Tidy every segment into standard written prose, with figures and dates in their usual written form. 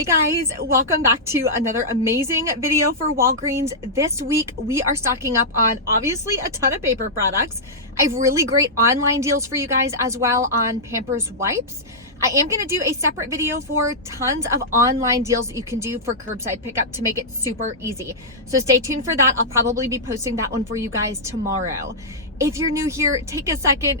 Hey guys, welcome back to another amazing video for Walgreens. This week we are stocking up on obviously a ton of paper products. I have really great online deals for you guys as well on Pampers wipes. I am going to do a separate video for tons of online deals that you can do for curbside pickup to make it super easy. So stay tuned for that. I'll probably be posting that one for you guys tomorrow. If you're new here, take a second,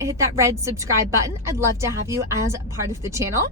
hit that red subscribe button. I'd love to have you as part of the channel.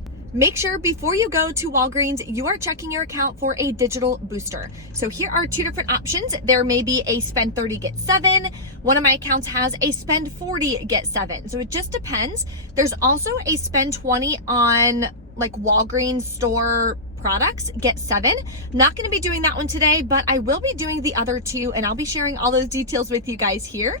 Make sure before you go to Walgreens, you are checking your account for a digital booster. So here are two different options. There may be a spend 30, get 7. One of my accounts has a spend 40, get 7. So it just depends. There's also a spend 20 on like Walgreens store products, get 7. I'm not going to be doing that one today, but I will be doing the other two, and I'll be sharing all those details with you guys here.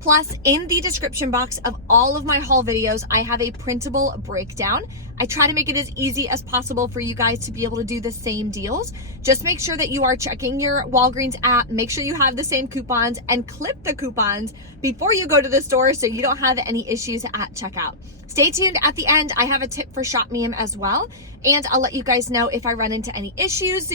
Plus, in the description box of all of my haul videos, I have a printable breakdown. I try to make it as easy as possible for you guys to be able to do the same deals. Just make sure that you are checking your Walgreens app, make sure you have the same coupons, and clip the coupons before you go to the store so you don't have any issues at checkout. Stay tuned at the end. I have a tip for Shop Meme as well, and I'll let you guys know if I run into any issues so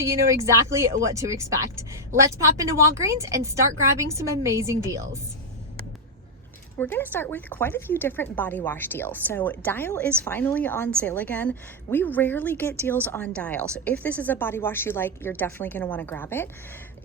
you know exactly what to expect. Let's pop into Walgreens and start grabbing some amazing deals. We're going to start with quite a few different body wash deals. So Dial is finally on sale again. We rarely get deals on Dial. So if this is a body wash you like, you're definitely going to want to grab it.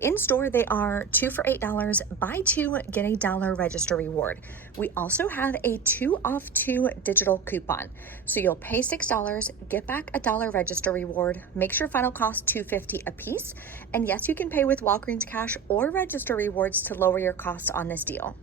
In store, they are 2 for $8. Buy 2, get a $1 register reward. We also have a 2 off 2 digital coupon. So you'll pay $6, get back a $1 register reward, makes your final cost $2.50 a piece. And yes, you can pay with Walgreens cash or register rewards to lower your costs on this deal.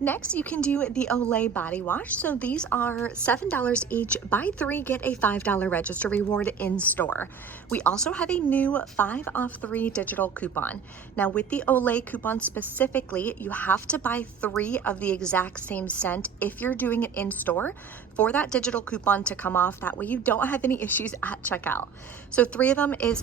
Next, you can do the Olay body wash. So these are $7 each. Buy 3, get a $5 register reward in store. We also have a new 5 off 3 digital coupon. Now with the Olay coupon specifically, you have to buy 3 of the exact same scent if you're doing it in store for that digital coupon to come off. That way you don't have any issues at checkout. So 3 of them is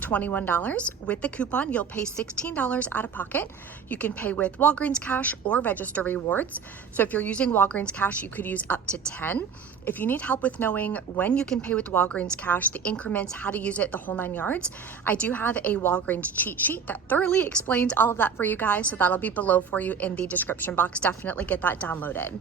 $21. With the coupon, you'll pay $16 out of pocket. You can pay with Walgreens cash or register rewards. So if you're using Walgreens cash, you could use up to 10. If you need help with knowing when you can pay with Walgreens cash, the increments, how to use it, the whole 9 yards, I do have a Walgreens cheat sheet that thoroughly explains all of that for you guys. So that'll be below for you in the description box. Definitely get that downloaded.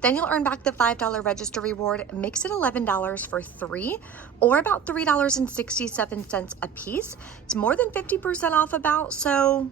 Then you'll earn back the $5 register reward, makes it $11 for 3, or about $3.67 a piece. It's more than 50% off about, so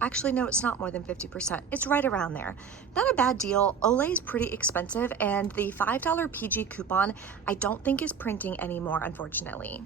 actually, no, it's not more than 50%. It's right around there. Not a bad deal. Olay is pretty expensive, and the $5 PG coupon I don't think is printing anymore, unfortunately.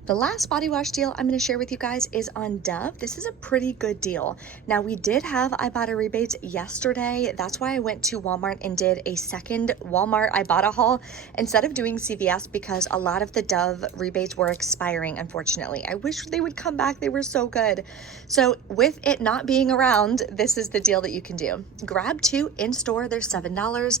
The last body wash deal I'm going to share with you guys is on Dove. This is a pretty good deal. Now, we did have Ibotta rebates yesterday. That's why I went to Walmart and did a second Walmart Ibotta haul instead of doing CVS, because a lot of the Dove rebates were expiring, unfortunately. I wish they would come back. They were so good. So with it not being around, this is the deal that you can do. Grab 2 in store. They're $7.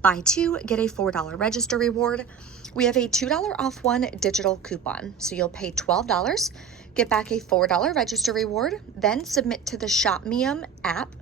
Buy 2, get a $4 register reward. We have a $2 off 1 digital coupon. So you'll pay $12, get back a $4 register reward, then submit to the Shop Meme app.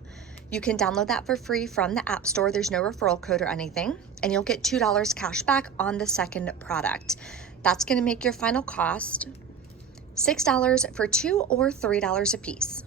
You can download that for free from the App Store. There's no referral code or anything. And you'll get $2 cash back on the second product. That's going to make your final cost $6 for 2 or $3 a piece.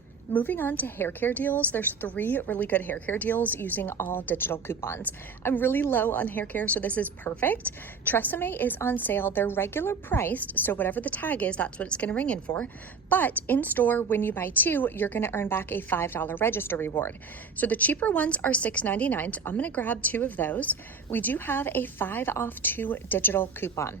Moving on to hair care deals, there's 3 really good hair care deals using all digital coupons. I'm really low on hair care, so this is perfect. Tresemme is on sale. They're regular priced, so whatever the tag is, that's what it's going to ring in for. But in store, when you buy 2, you're going to earn back a $5 register reward. So the cheaper ones are $6.99, so I'm going to grab 2 of those. We do have a 5 off 2 digital coupon.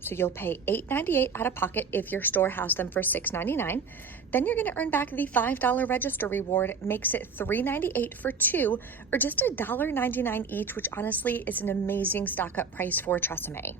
So you'll pay $8.98 out of pocket if your store has them for $6.99. Then you're going to earn back the $5 register reward, makes it $3.98 for 2, or just $1.99 each, which honestly is an amazing stock up price for Tresemme.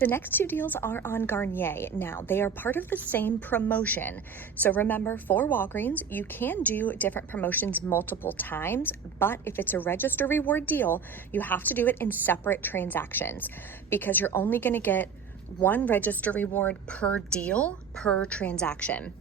The next 2 deals are on Garnier. Now, they are part of the same promotion. So remember, for Walgreens, you can do different promotions multiple times, but if it's a register reward deal, you have to do it in separate transactions because you're only going to get 1 register reward per deal per transaction.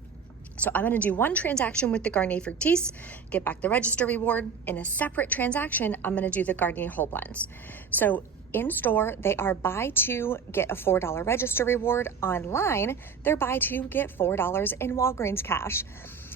So I'm going to do 1 transaction with the Garnier Fructis, get back the register reward. In a separate transaction, I'm going to do the Garnier Whole Blends. So In store, they are buy two, get a $4 register reward. Online, they're buy two, get $4 in Walgreens cash.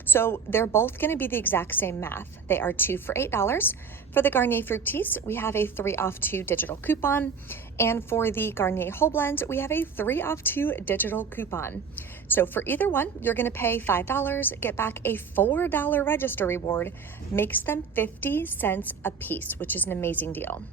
So they're both going to be the exact same math. They are 2 for $8. For the Garnier Fructis, we have a 3 off 2 digital coupon. And for the Garnier Whole Blends, we have a 3 off 2 digital coupon. So for either one, you're going to pay $5, get back a $4 register reward, makes them 50 cents a piece, which is an amazing deal.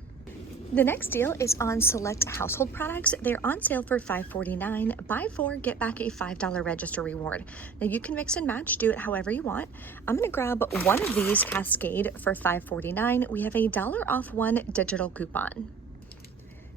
The next deal is on select household products. They're on sale for $5.49. Buy 4, get back a $5 register reward. Now you can mix and match, do it however you want. I'm gonna grab one of these Cascade for $5.49. We have a $1 off 1 digital coupon.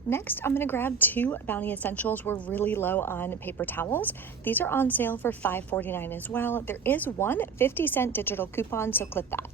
Next, I'm gonna grab 2 Bounty Essentials. We're really low on paper towels. These are on sale for $5.49 as well. There is one 50-cent digital coupon, so clip that.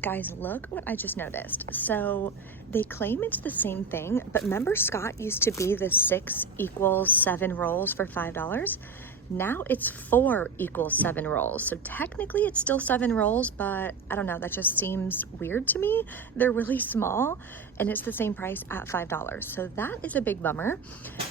Guys, look what I just noticed. So they claim it's the same thing, but remember Scott used to be the 6 equals 7 rolls for $5? Now it's 4 equals 7 rolls. So technically it's still 7 rolls, but I don't know, that just seems weird to me. They're really small and it's the same price at $5. So that is a big bummer.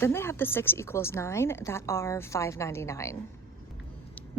Then they have the 6 equals 9 that are $5.99.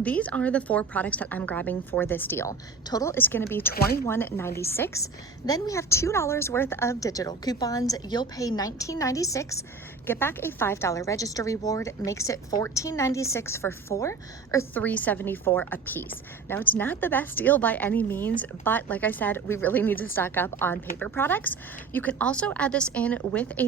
These are the 4 products that I'm grabbing for this deal. Total is going to be $21.96. Then we have $2 worth of digital coupons. You'll pay $19.96. Get back a $5 register reward, makes it $14.96 for 4 or $3.74 a piece. Now it's not the best deal by any means, but like I said, we really need to stock up on paper products. You can also add this in with a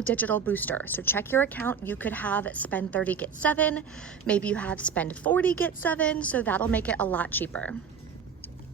digital booster. So check your account. You could have spend 30, get 7. Maybe you have spend 40, get 7. So that'll make it a lot cheaper.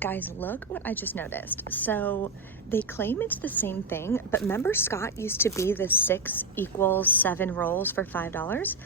Guys, look what I just noticed. So they claim it's the same thing, but remember Scott used to be the 6 equals 7 rolls for $5?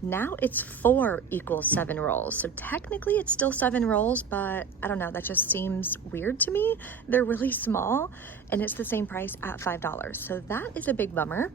Now it's 4 equals 7 rolls. So technically it's still 7 rolls, but I don't know, that just seems weird to me. They're really small and it's the same price at $5. So that is a big bummer.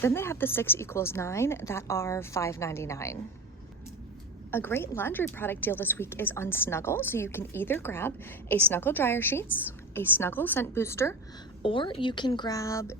Then they have the 6 equals 9 that are $5.99. A great laundry product deal this week is on Snuggle. So you can either grab a Snuggle dryer sheets, a Snuggle scent booster, or you can grab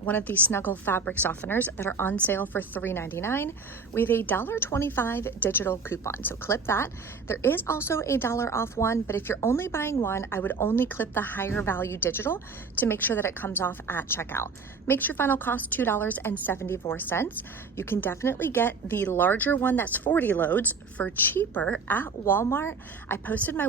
one of these Snuggle fabric softeners that are on sale for $3.99. We have a $1.25 digital coupon, so clip that. There is also a $1 off one, but if you're only buying one, I would only clip the higher value digital to make sure that it comes off at checkout. Makes your final cost $2.74. You can definitely get the larger one that's 40 loads for cheaper at Walmart. I posted my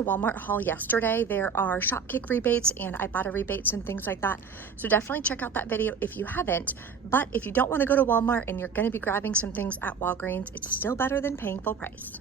Walmart haul yesterday. There are Shopkick rebates and Ibotta rebates and things like that. So definitely check out that video if you haven't. But if you don't want to go to Walmart and you're going to be grabbing some things at Walgreens, it's still better than paying full price.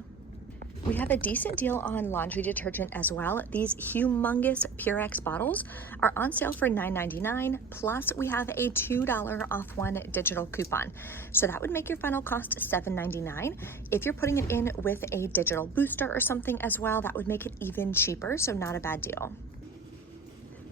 We have a decent deal on laundry detergent as well. These humongous Purex bottles are on sale for $9.99. Plus we have a $2 off one digital coupon. So that would make your final cost $7.99. If you're putting it in with a digital booster or something as well, that would make it even cheaper. So not a bad deal.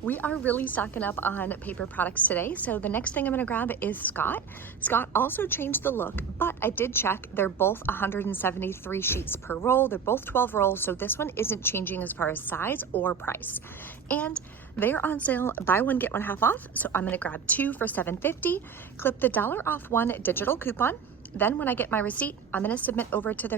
We are really stocking up on paper products today. So the next thing I'm gonna grab is Scott. Scott also changed the look, but I did check. They're both 173 sheets per roll. They're both 12 rolls. So this one isn't changing as far as size or price. And they're on sale, buy one, get one half off. So I'm gonna grab 2 for $7.50, clip the $1 off one digital coupon. Then when I get my receipt, I'm gonna submit over to the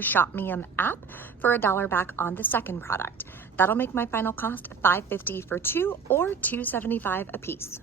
ShopMeum app for $1 back on the second product. That'll make my final cost $5.50 for 2 or $2.75 a piece.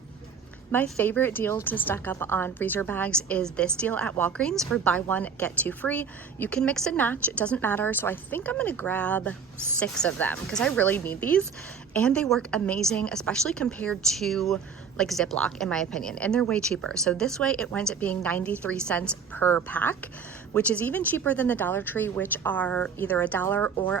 My favorite deal to stock up on freezer bags is this deal at Walgreens for buy one, get 2 free. You can mix and match, it doesn't matter. So I think I'm gonna grab 6 of them because I really need these and they work amazing, especially compared to like Ziploc in my opinion, and they're way cheaper. So this way it winds up being 93 cents per pack, which is even cheaper than the Dollar Tree, which are either $1 or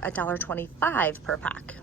$1.25 per pack.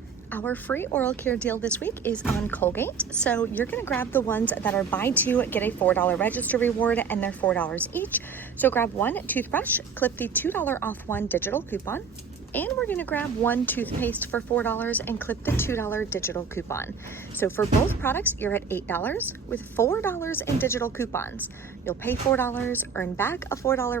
Our free oral care deal this week is on Colgate. So you're gonna grab the ones that are buy 2, get a $4 register reward, and they're $4 each. So grab one toothbrush, clip the $2 off one digital coupon, and we're gonna grab one toothpaste for $4 and clip the $2 digital coupon. So for both products, you're at $8 with $4 in digital coupons. You'll pay $4, earn back a $4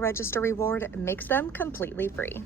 register reward, makes them completely free.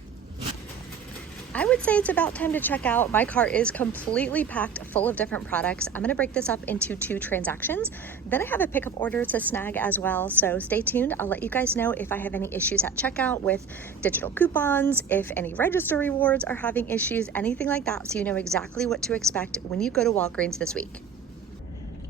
I would say it's about time to check out. My cart is completely packed full of different products. I'm gonna break this up into 2 transactions. Then I have a pickup order to snag as well. So stay tuned. I'll let you guys know if I have any issues at checkout with digital coupons, if any register rewards are having issues, anything like that. So you know exactly what to expect when you go to Walgreens this week.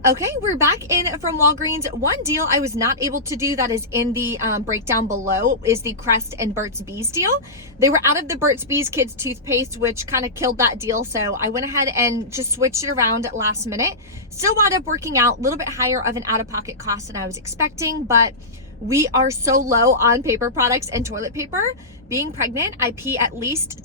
Okay, we're back in from Walgreens. One deal I was not able to do that is in the breakdown below is the Crest and Burt's Bees deal. They were out of the Burt's Bees Kids toothpaste, which kind of killed that deal. So I went ahead and just switched it around at last minute. Still wound up working out a little bit higher of an out-of-pocket cost than I was expecting, but we are so low on paper products and toilet paper. Being pregnant, I pee at least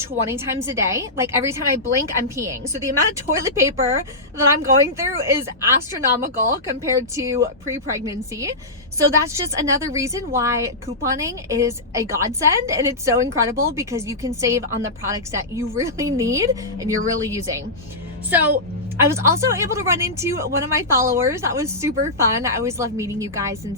20 times a day. Like every time I blink, I'm peeing. So the amount of toilet paper that I'm going through is astronomical compared to pre-pregnancy. So that's just another reason why couponing is a godsend, and it's so incredible because you can save on the products that you really need and you're really using. So I was also able to run into one of my followers. That was super fun. I always love meeting you guys and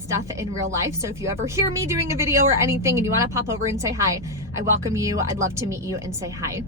stuff in real life. So if you ever hear me doing a video or anything and you want to pop over and say hi, I welcome you. I'd love to meet you and say hi.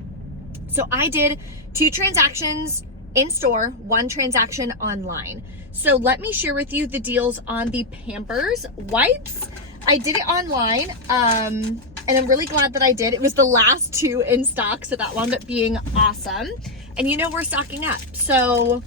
So I did 2 transactions in store, 1 transaction online. So let me share with you the deals on the Pampers wipes. I did it online, and I'm really glad that I did. It was the last 2 in stock, so that wound up being awesome. And you know we're stocking up. So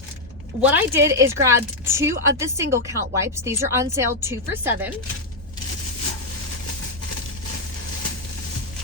what I did is grabbed 2 of the single count wipes. These are on sale 2 for $7.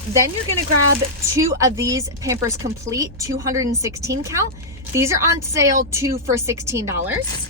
Then you're gonna grab 2 of these Pampers Complete 216 count. These are on sale 2 for $16.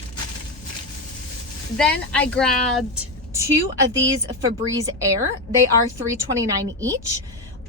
Then I grabbed 2 of these Febreze Air. They are $3.29 each.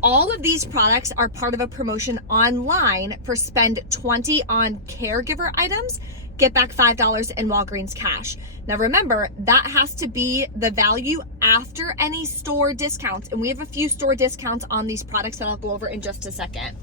All of these products are part of a promotion online for spend 20 on caregiver items, get back $5 in Walgreens cash. Now remember, that has to be the value after any store discounts. And we have a few store discounts on these products that I'll go over in just a second.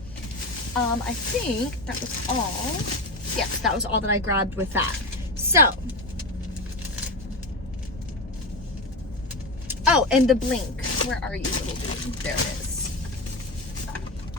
I think that was all. Yes, that was all that I grabbed with that. So, oh, and the Blink. Where are you, little dude? There it is.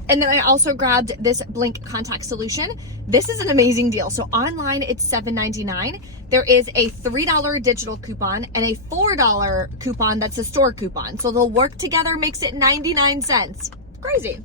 And then I also grabbed this Blink contact solution. This is an amazing deal. So online it's $7.99. There is a $3 digital coupon and a $4 coupon that's a store coupon. So they'll work together, makes it 99 cents. Crazy.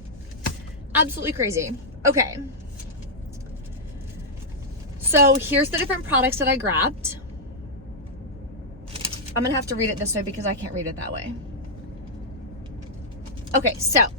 Absolutely crazy. Okay. So here's the different products that I grabbed. I'm gonna have to read it this way because I can't read it that way. Okay, so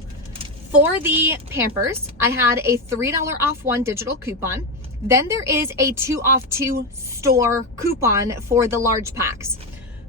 for the Pampers, I had a $3 off 1 digital coupon. Then there is a 2 off 2 store coupon for the large packs.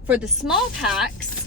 For the small packs,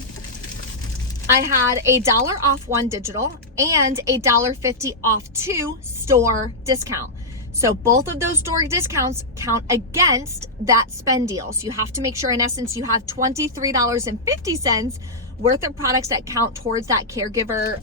I had a $1 off 1 digital and a $1.50 off 2 store discount. So both of those store discounts count against that spend deal. So you have to make sure, in essence, you have $23.50 worth of products that count towards that caregiver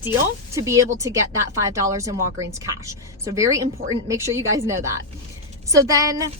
deal to be able to get that $5 in Walgreens cash. So very important. Make sure you guys know that. So then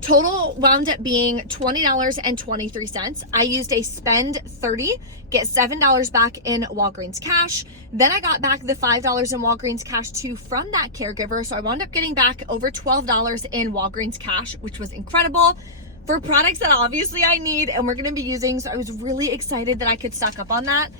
total wound up being $20.23. I used a spend 30, get $7 back in Walgreens cash. Then I got back the $5 in Walgreens cash too from that caregiver. So I wound up getting back over $12 in Walgreens cash, which was incredible for products that obviously I need and we're gonna be using. So I was really excited that I could stock up on that.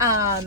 I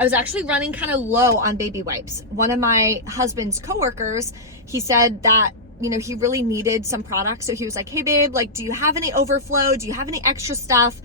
was actually running kind of low on baby wipes. One of my husband's coworkers, he said that, you know, he really needed some products. So he was like, hey babe, like, do you have any overflow? Do you have any extra stuff?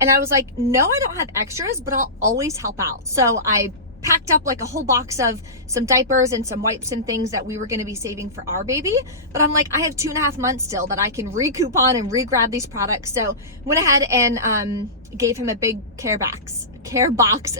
And I was like, no, I don't have extras, but I'll always help out. So I packed up like a whole box of some diapers and some wipes and things that we were going to be saving for our baby. But I'm like, I have 2.5 months still that I can re-coupon and re-grab these products. So went ahead and gave him a big care box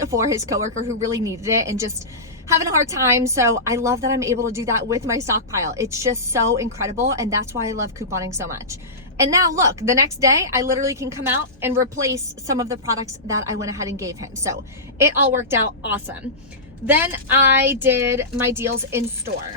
for his coworker who really needed it and just having a hard time. So I love that I'm able to do that with my stockpile. It's just so incredible. And that's why I love couponing so much. And now look, the next day I literally can come out and replace some of the products that I went ahead and gave him. So it all worked out awesome. Then I did my deals in store.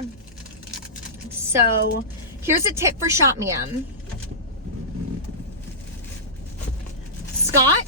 So here's a tip for Shop Miam. Scott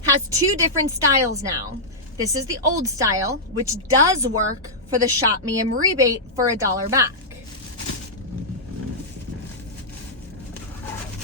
has 2 different styles now. This is the old style, which does work for the Shop Me and rebate for $1 back.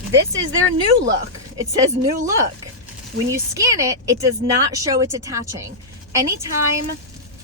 This is their new look. It says new look. When you scan it, it does not show it's attaching. Anytime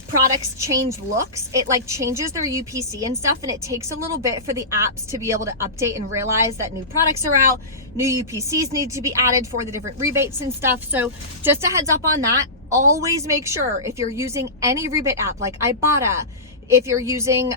products change looks, it like changes their UPC and stuff, and it takes a little bit for the apps to be able to update and realize that new products are out, new UPCs need to be added for the different rebates and stuff. So just a heads up on that. Always make sure if you're using any rebate app like Ibotta, if you're using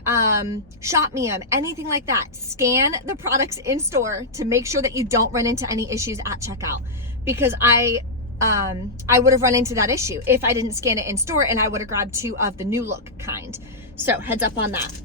Shop Me, anything like that, scan the products in store to make sure that you don't run into any issues at checkout. Because I would have run into that issue if I didn't scan it in store, and I would have grabbed 2 of the new look kind. So heads up on that.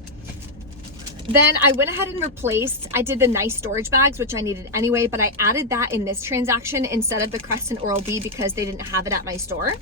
Then I went ahead and replaced, I did the nice storage bags, which I needed anyway, but I added that in this transaction instead of the Crest and Oral-B because they didn't have it at my store.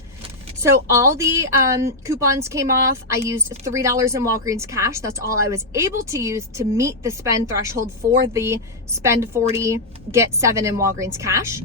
So all the coupons came off. I used $3 in Walgreens cash. That's all I was able to use to meet the spend threshold for the spend 40, get 7 in Walgreens cash.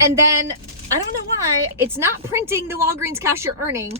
And then, I don't know why, it's not printing the Walgreens cash you're earning.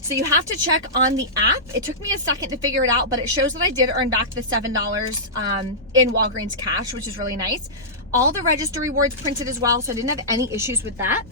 So you have to check on the app. It took me a second to figure it out, but it shows that I did earn back the $7 in Walgreens cash, which is really nice. All the register rewards printed as well, so I didn't have any issues with that.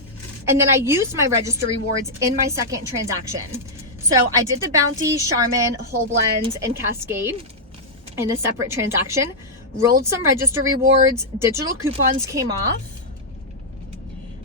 And then I used my register rewards in my second transaction. So I did the Bounty, Charmin, Whole Blends, and Cascade in a separate transaction. Rolled some register rewards. Digital coupons came off.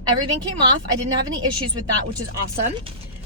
Everything came off. I didn't have any issues with that, which is awesome.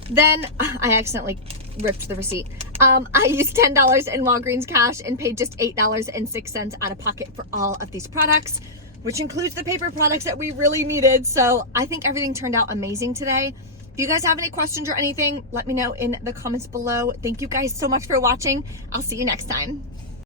Then I accidentally ripped the receipt. I used $10 in Walgreens cash and paid just $8.06 out of pocket for all of these products, which includes the paper products that we really needed. So I think everything turned out amazing today. If you guys have any questions or anything, let me know in the comments below. Thank you guys so much for watching. I'll see you next time.